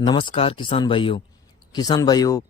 नमस्कार किसान भाइयों,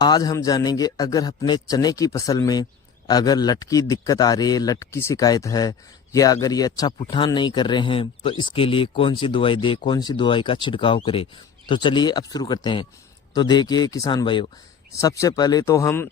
आज हम जानेंगे अगर अपने चने की फसल में अगर लट की दिक्कत आ रही है, लट की शिकायत है या अगर ये अच्छा पुठान नहीं कर रहे हैं तो इसके लिए कौन सी दवाई दे, कौन सी दवाई का छिड़काव करे। तो चलिए अब शुरू करते हैं। तो देखिए किसान भाइयों, सबसे पहले तो हम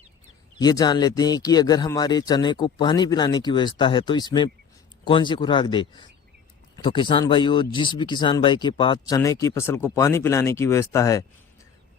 ये जान लेते हैं कि अगर हमारे चने को पानी पिलाने की व्यवस्था है तो इसमें कौन सी खुराक दे। तो किसान भाइयों, जिस भी किसान भाई के पास चने की फसल को पानी पिलाने की व्यवस्था है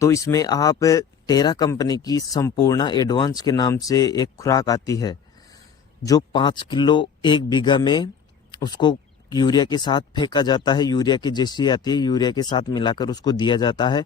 तो इसमें आप टेरा कंपनी की संपूर्ण एडवांस के नाम से एक खुराक आती है जो 5 किलो 1 बीघा में उसको यूरिया के साथ फेंका जाता है। यूरिया की जैसी आती है, यूरिया के साथ मिलाकर उसको दिया जाता है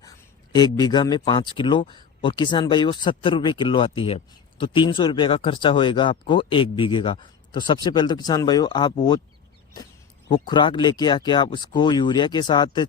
1 बीघा में 5 किलो। और किसान भाई वो 70 रुपये किलो आती है, तो 300 रुपये का खर्चा होएगा आपको 1 बीघे का। तो सबसे पहले तो किसान भाइयों आप वो खुराक लेके आके आप उसको यूरिया के साथ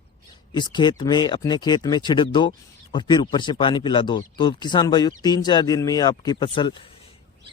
इस खेत में, अपने खेत में छिड़क दो और फिर ऊपर से पानी पिला दो। तो किसान भाइयों 3-4 दिन में आपकी फसल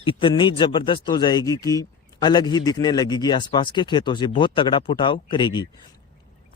इतनी ज़बरदस्त हो जाएगी कि अलग ही दिखने लगेगी, आसपास के खेतों से बहुत तगड़ा फुटाव करेगी।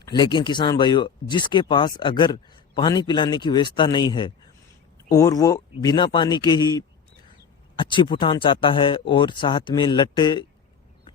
लेकिन किसान भाइयों, जिसके पास अगर पानी पिलाने की व्यवस्था नहीं है और वो बिना पानी के ही अच्छी फुटान चाहता है और साथ में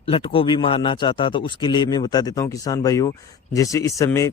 लट को भी मारना चाहता, तो उसके लिए मैं बता देता हूँ किसान भाइयों, जैसे इस समय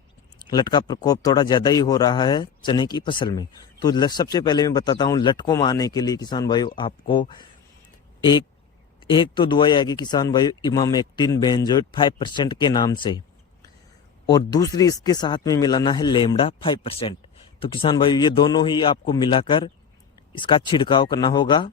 लट का प्रकोप थोड़ा ज़्यादा ही हो रहा है चने की फसल में। तो सबसे पहले मैं बताता हूँ लट को मारने के लिए किसान भाइयों आपको एक तो दवाई आएगी किसान भाइयों इमामेक्टिन बेंजोएट 5% के नाम से, और दूसरी इसके साथ में मिलाना है लेमड़ा 5%। तो किसान भाइयों ये दोनों ही आपको मिलाकर इसका छिड़काव करना होगा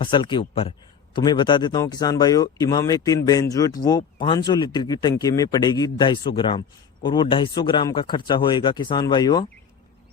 फसल के ऊपर। तो मैं बता देता हूँ किसान भाइयों, इमामेक्टिन बेंजोएट वो 500 लीटर की टंकी में पड़ेगी 250 ग्राम, और वो 250 ग्राम का खर्चा होएगा किसान भाइयों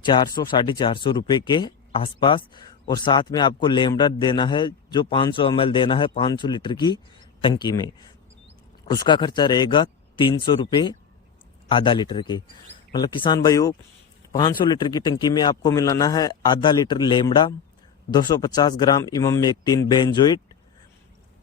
400-450 रुपये के आसपास। और साथ में आपको लेमड़ा देना है जो 500 ml देना है 500 लीटर की टंकी में, उसका खर्चा रहेगा 300 रुपये आधा लीटर के। मतलब किसान भाइयों 500 लीटर की टंकी में आपको मिलाना है आधा लीटर लेमड़ा, 250 ग्राम इमामेक्टिन बेंजोएट,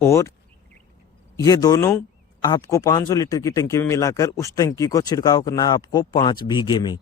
और ये दोनों आपको 500 लीटर की टंकी में मिलाकर उस टंकी को छिड़काव करना है आपको 5 बीघे में।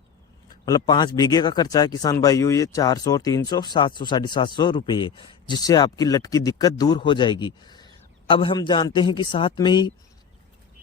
मतलब 5 बीघे का खर्चा है किसान भाइयों ये 400 और 300 700-750 रुपये, जिससे आपकी लट की दिक्कत दूर हो जाएगी। अब हम जानते हैं कि साथ में ही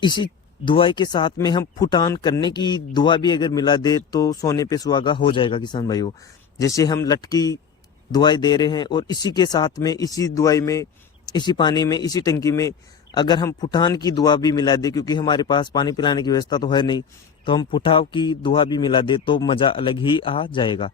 इसी दवाई के साथ में हम फुटान करने की दवा भी अगर मिला दे तो सोने पे सुहागा हो जाएगा किसान भाइयों। जैसे हम लट की दवाई दे रहे हैं और इसी के साथ में, इसी दवाई में, इसी पानी में, इसी टंकी में अगर हम फुटान की दुआ भी मिला दे, क्योंकि हमारे पास पानी पिलाने की व्यवस्था तो है नहीं, तो हम फुटाव की दुआ भी मिला दे तो मज़ा अलग ही आ जाएगा।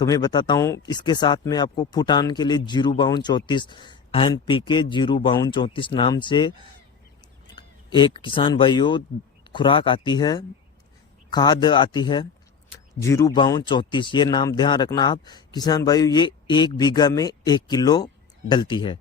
तो मैं बताता हूँ इसके साथ में आपको फुटान के लिए 05234 NPK 05234 नाम से एक किसान भाइयों खुराक आती है, खाद आती है 05234, ये नाम ध्यान रखना आप किसान भाइयों। ये 1 बीघा में 1 किलो डलती है,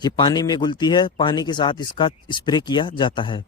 ये पानी में घुलती है, पानी के साथ इसका स्प्रे किया जाता है।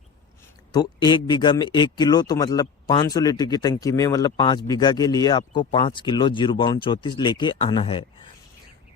तो 1 बीघा में 1 किलो तो मतलब 500 लीटर की टंकी में, मतलब 5 बीघा के लिए आपको 5 किलो 05234 लेके आना है।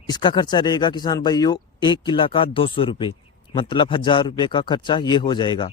इसका खर्चा रहेगा किसान भाइयों 1 किलो का 200 रुपये, मतलब 1000 रुपये का खर्चा ये हो जाएगा।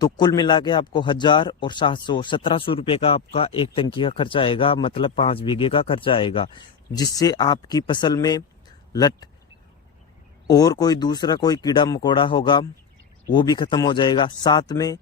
तो कुल मिला के आपको 1000 और 700 1700 रुपये का आपका एक टंकी का खर्चा आएगा, मतलब 5 बीघे का खर्चा आएगा, जिससे आपकी फसल में लट और कोई दूसरा कोई कीड़ा मकोड़ा होगा वो भी ख़त्म हो जाएगा। साथ में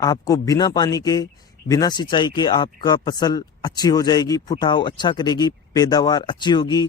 आपको बिना पानी के, बिना सिंचाई के आपका फसल अच्छी हो जाएगी, फुटाव अच्छा करेगी, पैदावार अच्छी होगी,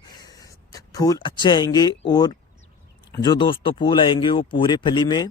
फूल अच्छे आएंगे, और जो दोस्तों फूल आएंगे वो पूरे फली में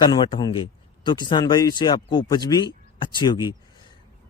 कन्वर्ट होंगे। तो किसान भाई इससे आपको उपज भी अच्छी होगी।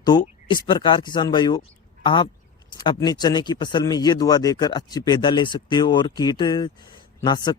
तो इस प्रकार किसान भाइयों आप अपनी चने की फसल में ये दुआ देकर अच्छी पैदा ले सकते हो और कीटनाशक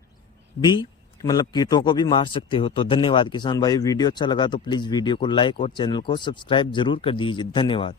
भी, मतलब कीटों को भी मार सकते हो। तो धन्यवाद किसान भाई, वीडियो अच्छा लगा तो प्लीज़ वीडियो को लाइक और चैनल को सब्सक्राइब जरूर कर दीजिए। धन्यवाद।